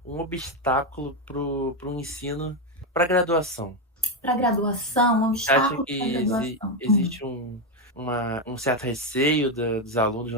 um obstáculo para o ensino, para a graduação? Para a graduação, um obstáculo para a graduação. Existe um certo receio dos alunos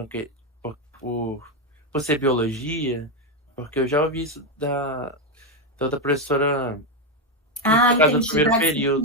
por ser biologia? Porque eu já ouvi isso da professora no caso do primeiro período.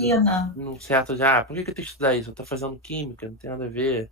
Num certo por que eu tenho que estudar isso? Eu tô fazendo química, não tem nada a ver.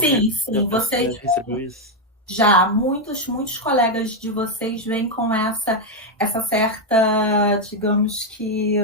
Sim, vocês recebeu isso? Já, muitos colegas de vocês vêm com essa certa, digamos que...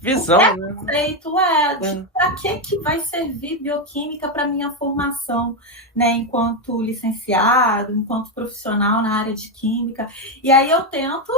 visão, né? De para que vai servir bioquímica para minha formação, né? Enquanto licenciado, enquanto profissional na área de química. E aí eu tento,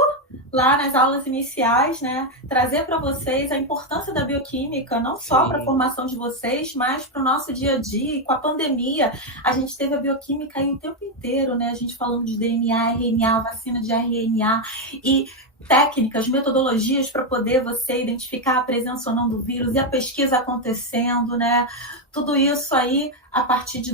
lá nas aulas iniciais, né, trazer para vocês a importância da bioquímica, não só para a formação de vocês, mas para o nosso dia a dia. E com a pandemia, a gente teve a bioquímica aí o tempo inteiro, né? A gente falando de DNA, RNA, vacina de RNA e técnicas, metodologias para poder você identificar a presença ou não do vírus e a pesquisa acontecendo, né? Tudo isso aí, a partir de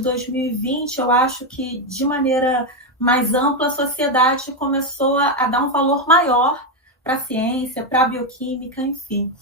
2020, eu acho que de maneira mais ampla, a sociedade começou a dar um valor maior para a ciência, para a bioquímica, enfim.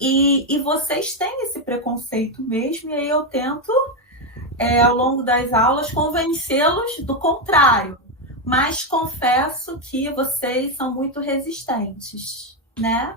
E vocês têm esse preconceito mesmo, e aí eu tento, ao longo das aulas, convencê-los do contrário. Mas confesso que vocês são muito resistentes, né?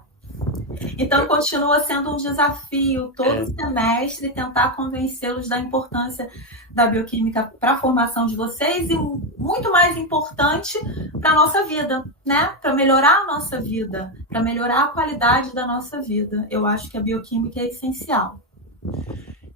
Então, continua sendo um desafio todo semestre tentar convencê-los da importância da bioquímica para a formação de vocês e, muito mais importante, para a nossa vida, né? Para melhorar a nossa vida, para melhorar a qualidade da nossa vida. Eu acho que a bioquímica é essencial.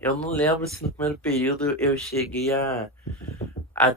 Eu não lembro se no primeiro período eu cheguei a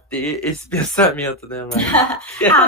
ter esse pensamento, né?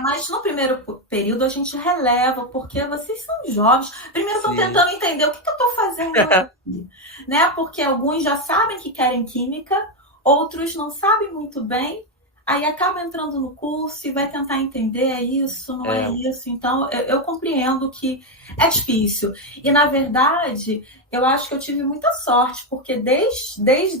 Mas no primeiro período a gente releva, porque vocês são jovens. Primeiro estão tentando entender o que eu estou fazendo aqui, né? Porque alguns já sabem que querem química, outros não sabem muito bem, aí acaba entrando no curso e vai tentar entender, é isso, não é isso. Então, eu compreendo que é difícil. E, na verdade, eu acho que eu tive muita sorte, porque desde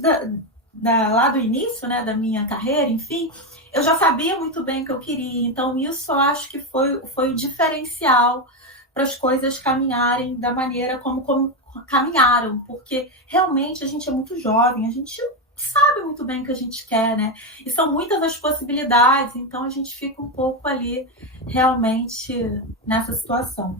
lá do início, né, da minha carreira, enfim, eu já sabia muito bem o que eu queria. Então, isso eu acho que foi o diferencial para as coisas caminharem da maneira como caminharam, porque realmente a gente é muito jovem, a gente sabe muito bem o que a gente quer, né? E são muitas as possibilidades, então a gente fica um pouco ali realmente nessa situação.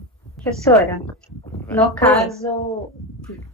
Professora, no caso,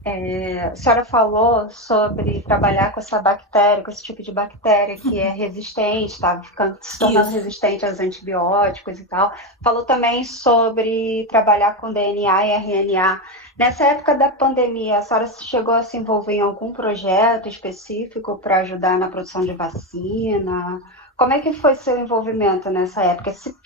a senhora falou sobre trabalhar com essa bactéria, com esse tipo de bactéria que é resistente, está se tornando resistente aos antibióticos e tal. Falou também sobre trabalhar com DNA e RNA. Nessa época da pandemia, a senhora chegou a se envolver em algum projeto específico para ajudar na produção de vacina? Como é que foi seu envolvimento nessa época? Se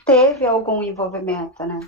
teve algum envolvimento, né?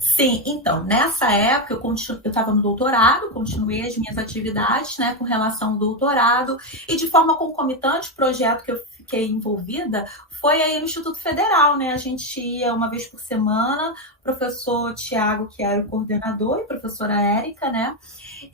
Sim, então, nessa época eu estava no doutorado, continuei as minhas atividades, né, com relação ao doutorado, e de forma concomitante, o projeto que eu fiquei envolvida foi aí no Instituto Federal, né? A gente ia uma vez por semana, professor Tiago, que era o coordenador, e professora Érica, né?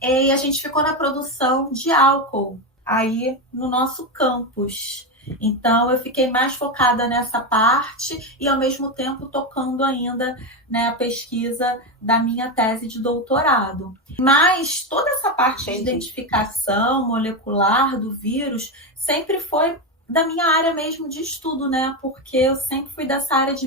E a gente ficou na produção de álcool aí no nosso campus. Então, eu fiquei mais focada nessa parte e, ao mesmo tempo, tocando ainda, né, a pesquisa da minha tese de doutorado. Mas toda essa parte de identificação molecular do vírus sempre foi da minha área mesmo de estudo, né? Porque eu sempre fui dessa área de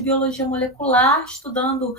biologia molecular, estudando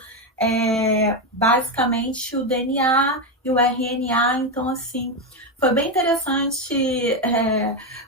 basicamente o DNA e o RNA. Então, assim, foi bem interessante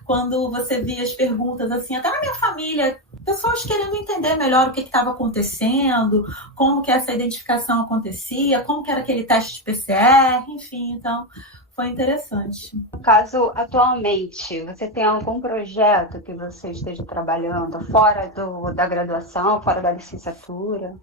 quando você via as perguntas, assim, até na minha família, pessoas querendo entender melhor o que estava acontecendo, como que essa identificação acontecia, como que era aquele teste de PCR, enfim, então foi interessante. No caso, atualmente, você tem algum projeto que você esteja trabalhando fora da graduação, fora da licenciatura?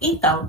Então,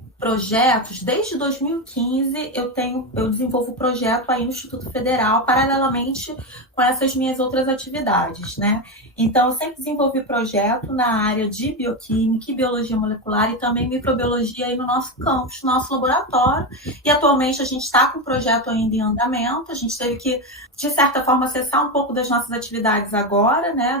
projetos, desde 2015 eu desenvolvo projeto aí no Instituto Federal, paralelamente com essas minhas outras atividades, né? Então, eu sempre desenvolvi projeto na área de bioquímica e biologia molecular e também microbiologia aí no nosso campus, no nosso laboratório. E atualmente a gente está com um projeto ainda em andamento, a gente teve que, de certa forma, cessar um pouco das nossas atividades agora, né?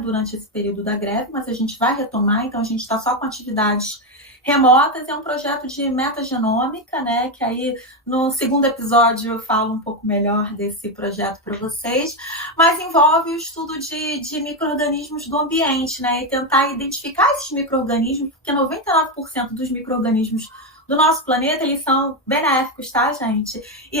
Durante esse período da greve, mas a gente vai retomar, então a gente está só com atividades remotas. É um projeto de metagenômica, né? Que aí no segundo episódio eu falo um pouco melhor desse projeto para vocês, mas envolve o estudo de micro-organismos do ambiente, né? E tentar identificar esses micro-organismos, porque 99% dos micro-organismos do nosso planeta, eles são benéficos, tá, gente? E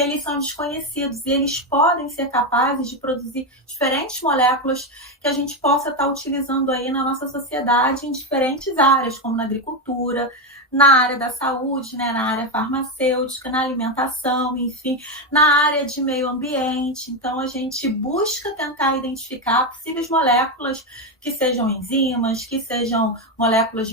eles são desconhecidos, e eles podem ser capazes de produzir diferentes moléculas que a gente possa estar utilizando aí na nossa sociedade em diferentes áreas, como na agricultura, na área da saúde, né, na área farmacêutica, na alimentação, enfim, na área de meio ambiente. Então, a gente busca tentar identificar possíveis moléculas que sejam enzimas, que sejam moléculas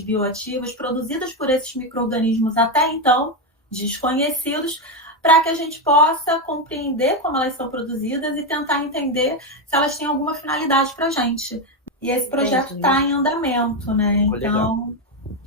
bioativas produzidas por esses micro-organismos até então desconhecidos, para que a gente possa compreender como elas são produzidas e tentar entender se elas têm alguma finalidade para a gente. E esse projeto está em andamento, né? Então,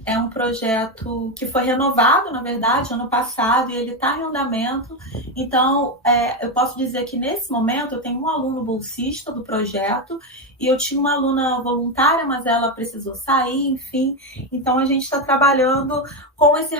é um projeto que foi renovado, na verdade, ano passado, e ele está em andamento. Então, eu posso dizer que, nesse momento, eu tenho um aluno bolsista do projeto e eu tinha uma aluna voluntária, mas ela precisou sair, enfim. Então, a gente está trabalhando com esse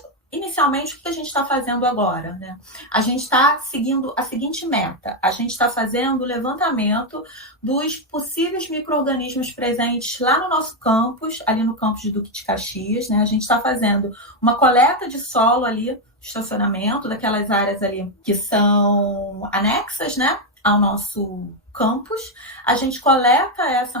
Inicialmente, o que a gente está fazendo agora, né? A gente está seguindo a seguinte meta. A gente está fazendo o levantamento dos possíveis micro-organismos presentes lá no nosso campus, ali no campus de Duque de Caxias, né? A gente está fazendo uma coleta de solo ali, estacionamento, daquelas áreas ali que são anexas, né, ao nosso campus. A gente coleta essa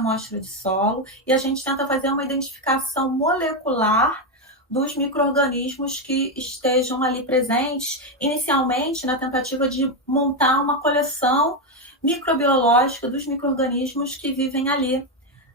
amostra de solo e a gente tenta fazer uma identificação molecular dos micro-organismos que estejam ali presentes, inicialmente na tentativa de montar uma coleção microbiológica dos micro-organismos que vivem ali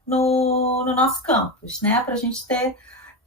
no nosso campus, né? Para a gente ter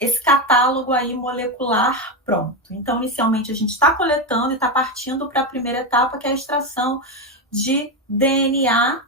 esse catálogo aí molecular pronto. Então, inicialmente, a gente está coletando e está partindo para a primeira etapa, que é a extração de DNA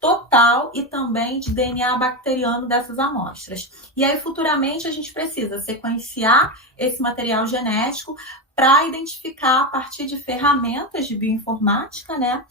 total e também de DNA bacteriano dessas amostras. E aí, futuramente, a gente precisa sequenciar esse material genético para identificar, a partir de ferramentas de bioinformática, né,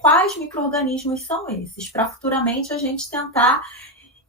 quais micro-organismos são esses, para futuramente a gente tentar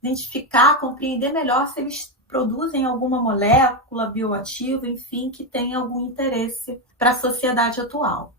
identificar, compreender melhor se eles produzem alguma molécula bioativa, enfim, que tenha algum interesse para a sociedade atual.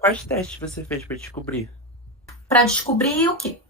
Quais testes você fez para descobrir? Para descobrir o quê?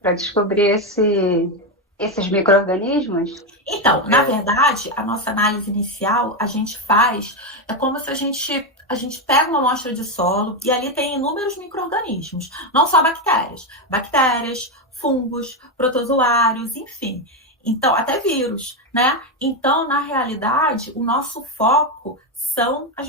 Para descobrir esses micro-organismos? Então, na verdade, a nossa análise inicial, a gente faz, é como se a gente pega uma amostra de solo e ali tem inúmeros micro-organismos, não só bactérias, fungos, protozoários, enfim. Então, até vírus, né? Então, na realidade, o nosso foco são as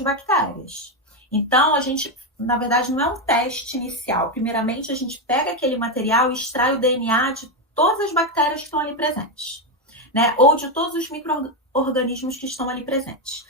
bactérias. Então, a gente, na verdade, não é um teste inicial. Primeiramente, a gente pega aquele material e extrai o DNA de todas as bactérias que estão ali presentes, né? Ou de todos os micro-organismos que estão ali presentes.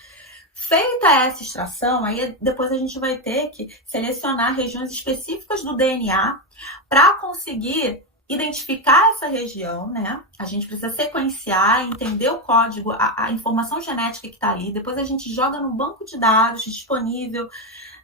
Feita essa extração, aí depois a gente vai ter que selecionar regiões específicas do DNA para conseguir identificar essa região, né? A gente precisa sequenciar, entender o código, a informação genética que está ali. Depois a gente joga no banco de dados disponível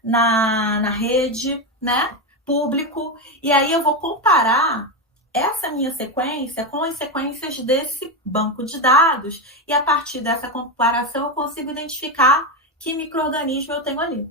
na rede, né? Público. E aí eu vou comparar essa minha sequência com as sequências desse banco de dados. E a partir dessa comparação eu consigo identificar que micro-organismo eu tenho ali.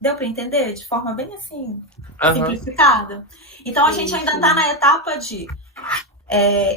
Deu para entender? De forma bem assim, simplificada. Então, a gente ainda está na etapa de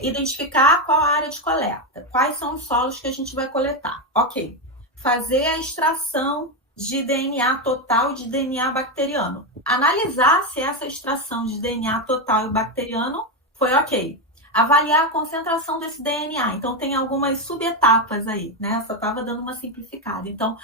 identificar qual a área de coleta, quais são os solos que a gente vai coletar. Ok. Fazer a extração de DNA total e de DNA bacteriano. Analisar se essa extração de DNA total e bacteriano foi ok. Avaliar a concentração desse DNA. Então, tem algumas subetapas aí, né? Eu só estava dando uma simplificada. Então,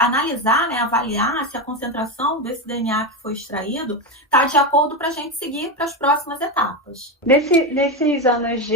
analisar, né? Avaliar se a concentração desse DNA que foi extraído está de acordo para a gente seguir para as próximas etapas. Nesses anos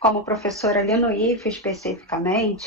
como professora ali no IFE especificamente,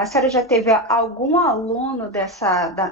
a senhora já teve algum aluno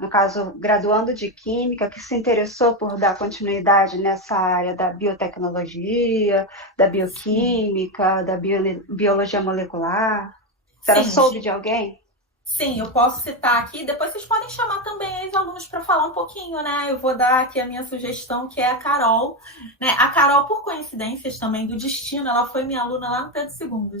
no caso, graduando de Química, que se interessou por dar continuidade nessa área da biotecnologia, da bioquímica, da biologia molecular? A senhora soube de alguém? Sim, eu posso citar aqui. Depois vocês podem chamar também os alunos para falar um pouquinho, né? Eu vou dar aqui a minha sugestão, que é a Carol. Né? A Carol, por coincidências também do destino, ela foi minha aluna lá no Pedro II,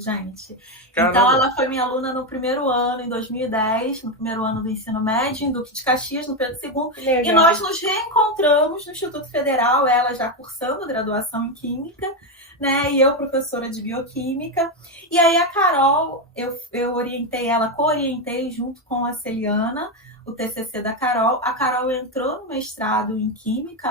gente. Caramba. Então, ela foi minha aluna no primeiro ano, em 2010, no primeiro ano do ensino médio, em Duque de Caxias, no Pedro II. E nós nos reencontramos no Instituto Federal, ela já cursando graduação em Química, né? E eu, professora de Bioquímica. E aí a Carol, eu orientei ela, co-orientei junto com a Celiana, o TCC da Carol. A Carol entrou no mestrado em Química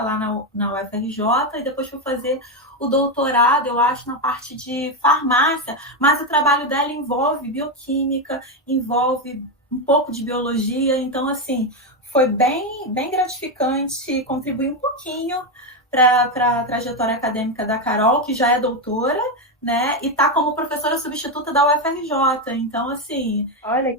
lá na UFRJ e depois foi fazer o doutorado, eu acho, na parte de farmácia. Mas o trabalho dela envolve bioquímica, envolve um pouco de biologia. Então, assim, foi bem, bem gratificante contribuir um pouquinho para a trajetória acadêmica da Carol, que já é doutora, né? E está como professora substituta da UFRJ. Então, assim, olha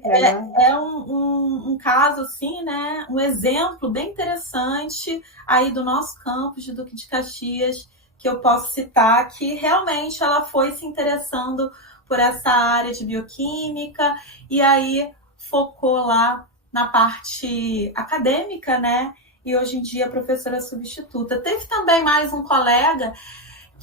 que legal. É um caso, assim, né? Um exemplo bem interessante aí do nosso campus de Duque de Caxias, que eu posso citar, que realmente ela foi se interessando por essa área de bioquímica e aí focou lá na parte acadêmica, né? E hoje em dia professora substituta. Teve também mais um colega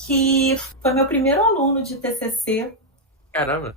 que foi meu primeiro aluno de TCC. Caramba!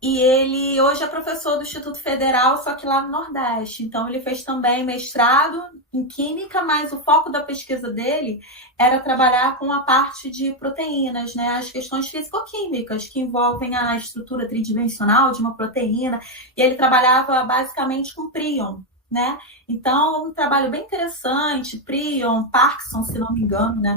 E ele hoje é professor do Instituto Federal, só que lá no Nordeste. Então, ele fez também mestrado em Química, mas o foco da pesquisa dele era trabalhar com a parte de proteínas, né? As questões físico-químicas que envolvem a estrutura tridimensional de uma proteína. E ele trabalhava basicamente com prion, né? Então, um trabalho bem interessante, prion, Parkinson, se não me engano, né?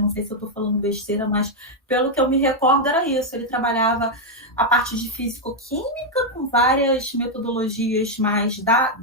Não sei se eu estou falando besteira, mas pelo que eu me recordo era isso. Ele trabalhava a parte de físico-química com várias metodologias mais da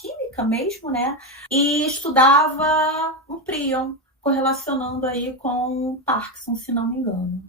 química mesmo, né? E estudava um prion, correlacionando aí com Parkinson, se não me engano.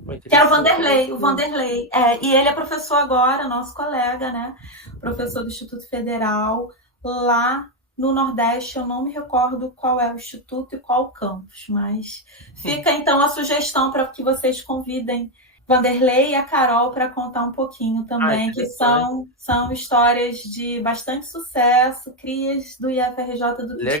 Que era o Vanderlei. E ele é professor agora, nosso colega, né? Professor do Instituto Federal, lá no Nordeste. Eu não me recordo qual é o instituto e qual o campus, mas fica então a sugestão para que vocês convidem Vanderlei e a Carol para contar um pouquinho também, que são histórias de bastante sucesso, crias do IFRJ do Duque de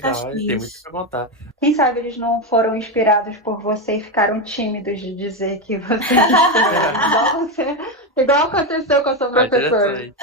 Caxias. Legal, tem muito para contar. Quem sabe eles não foram inspirados por você e ficaram tímidos de dizer que você inspirou. Igual aconteceu com a sua professora.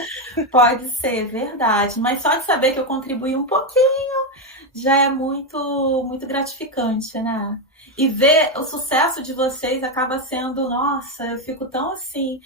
Pode ser, verdade. Mas só de saber que eu contribuí um pouquinho já é muito, muito gratificante, né? E ver o sucesso de vocês acaba sendo, nossa, eu fico tão assim,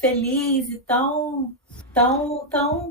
feliz e tão,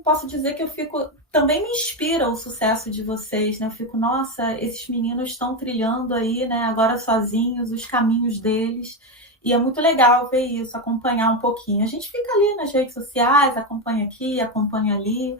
posso dizer que eu fico, também me inspira o sucesso de vocês, né? Eu fico, nossa, esses meninos estão trilhando aí, né, agora sozinhos, os caminhos deles. E é muito legal ver isso, acompanhar um pouquinho. A gente fica ali nas redes sociais, acompanha aqui, acompanha ali,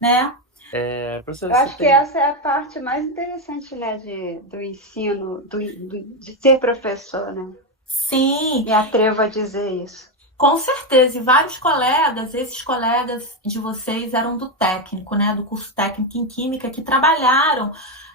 né? Eu acho que essa é a parte mais interessante, né, do ensino, de ser professor, né? Sim. Me atrevo a dizer isso. Com certeza, e vários colegas, esses colegas de vocês eram do técnico, né, do curso técnico em Química, que trabalharam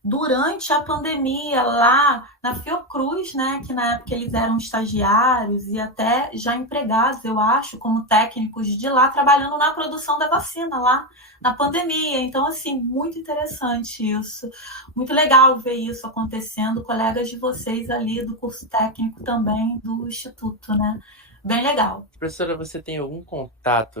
durante a pandemia lá na Fiocruz, né, que na época eles eram estagiários e até já empregados, eu acho, como técnicos de lá, trabalhando na produção da vacina lá na pandemia. Então, assim, muito interessante isso. Muito legal ver isso acontecendo, colegas de vocês ali do curso técnico também do Instituto, né? Bem legal. Professora, você tem algum contato,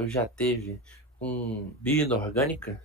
ou já teve, com bioinorgânica?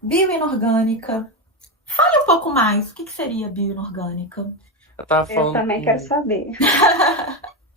Bioinorgânica. Fale um pouco mais. O que seria bioinorgânica? Eu tava Eu falando também quero com, saber.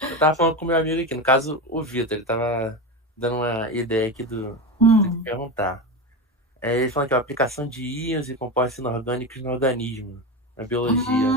eu tava falando com meu amigo aqui, no caso, o Vitor, ele tava dando uma ideia aqui do que perguntar. Ele falou que é a aplicação de íons e compostos inorgânicos no organismo, na biologia.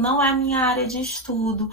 Não é a minha área de estudo,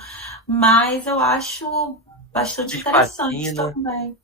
mas eu acho bastante interessante Cisplatina, também.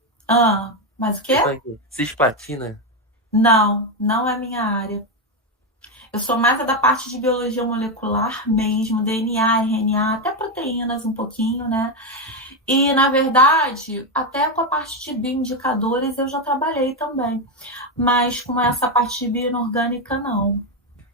Mas o quê? ele falou aqui, cisplatina. Não é a minha área. Eu sou mais da parte de biologia molecular mesmo, DNA, RNA, até proteínas um pouquinho, né? E, na verdade, até com a parte de bioindicadores eu já trabalhei também. Mas com essa parte de bioinorgânica, não.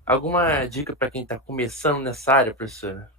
Alguma dica para quem está começando nessa área, professora?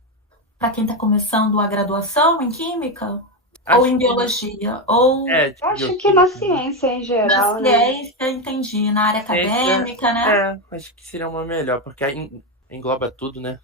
Para quem está começando a graduação em Química? Ou Acho em que Biologia? Ou tipo Acho que na bioquímica, né? ciência em na geral, né? ciência, entendi. Na área Ciência, acadêmica, né? acho que seria uma melhor, porque aí engloba tudo, né?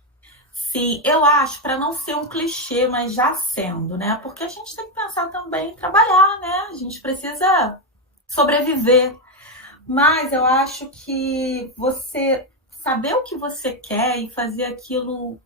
Sim, eu acho, para não ser um clichê, mas já sendo, né? Porque a gente tem que pensar também em trabalhar, né? A gente precisa sobreviver. Mas eu acho que você saber o que você quer e fazer aquilo,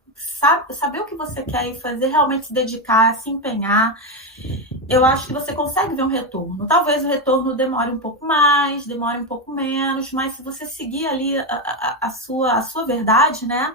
saber o que você quer e fazer realmente se dedicar, se empenhar, eu acho que você consegue ver um retorno. Talvez o retorno demore um pouco mais, demore um pouco menos, mas se você seguir ali a sua verdade, né?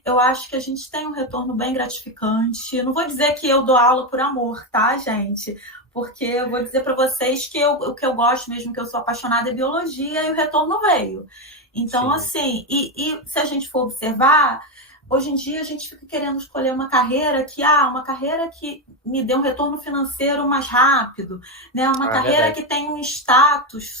Eu acho que a gente tem um retorno bem gratificante. Não vou dizer que eu dou aula por amor, tá, gente? Porque eu vou dizer para vocês que o que eu gosto mesmo, que eu sou apaixonada é biologia e o retorno veio. Então, Sim. assim, e se a gente for observar, hoje em dia a gente fica querendo escolher uma carreira que me dê um retorno financeiro mais rápido, né? Uma carreira Verdade. que tem um status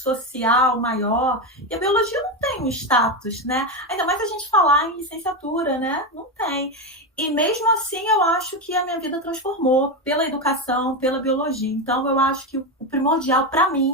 social maior. E a biologia não tem um status, né? Ainda mais a gente falar em licenciatura, né? Não tem. E mesmo assim, eu acho que a minha vida transformou pela educação, pela biologia. Então, eu acho que o primordial para mim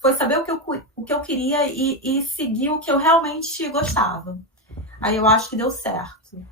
foi saber o que eu queria e seguir o que eu realmente gostava. Aí eu acho que deu certo.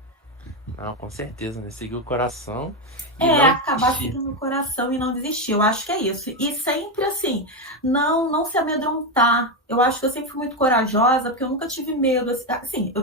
Não, com certeza, né? Seguir o coração e não Acabar desistir. seguindo o coração e não desistir. Eu acho que é isso. E sempre assim, não se amedrontar. Eu acho que eu sempre fui muito corajosa, porque eu nunca tive medo. Assim,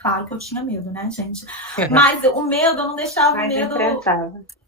claro que eu tinha medo, né, gente? Mas o medo, eu não deixava o medo.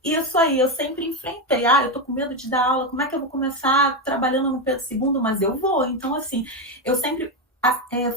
Isso aí, eu sempre enfrentei. Eu tô com medo de dar aula, como é que eu vou começar trabalhando no Pedro II? Mas eu vou. Então, assim, eu sempre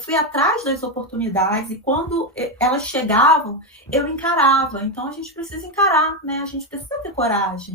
fui atrás das oportunidades e quando elas chegavam, eu encarava. Então, a gente precisa encarar, né? A gente precisa ter coragem.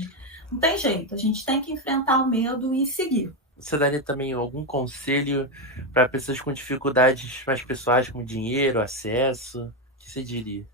Não tem jeito, a gente tem que enfrentar o medo e seguir. Você daria também algum conselho para pessoas com dificuldades mais pessoais, como dinheiro, acesso? O que você diria?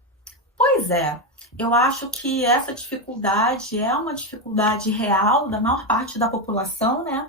Pois é, eu acho que essa dificuldade é uma dificuldade real da maior parte da população, né?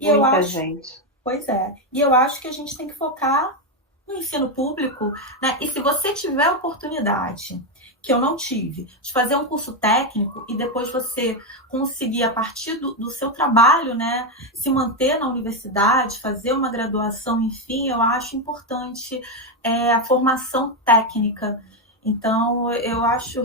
E eu Muita acho, gente. pois é, e eu acho que a gente tem que focar no ensino público, né? E se você tiver a oportunidade, que eu não tive, de fazer um curso técnico e depois você conseguir, a partir do seu trabalho, né, se manter na universidade, fazer uma graduação, enfim, eu acho importante a formação técnica. Então, eu acho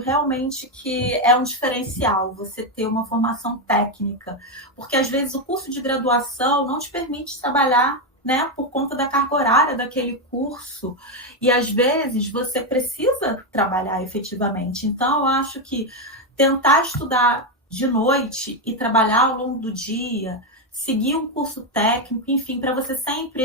realmente que é um diferencial você ter uma formação técnica, porque às vezes o curso de graduação não te permite trabalhar, né, por conta da carga horária daquele curso, e às vezes você precisa trabalhar efetivamente. Então, eu acho que tentar estudar de noite e trabalhar ao longo do dia, seguir um curso técnico, enfim, para você sempre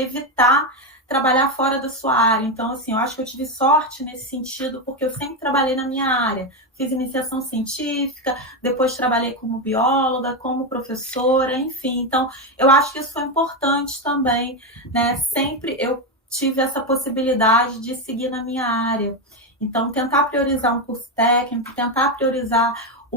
evitar trabalhar fora da sua área. Então, assim, eu acho que eu tive sorte nesse sentido, porque eu sempre trabalhei na minha área. Fiz iniciação científica, depois trabalhei como bióloga, como professora, enfim. Então, eu acho que isso foi importante também, né? Sempre eu tive essa possibilidade de seguir na minha área. Então, tentar priorizar um curso técnico, tentar priorizar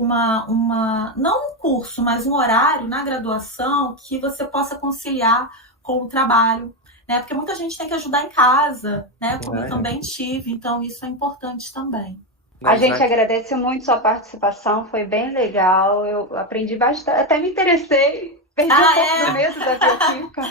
não um curso, mas um horário na graduação que você possa conciliar com o trabalho, né? Porque muita gente tem que ajudar em casa, né? Como eu também tive, então isso é importante também. A gente agradece muito sua participação, foi bem legal, eu aprendi bastante, até me interessei, perdi um pouco do medo da bioquímica.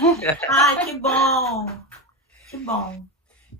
Que bom! Que bom!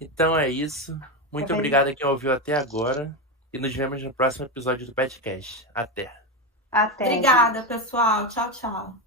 Então é isso. Muito obrigado a quem ouviu até agora. E nos vemos no próximo episódio do podcast. Até. Obrigada, pessoal. Tchau, tchau.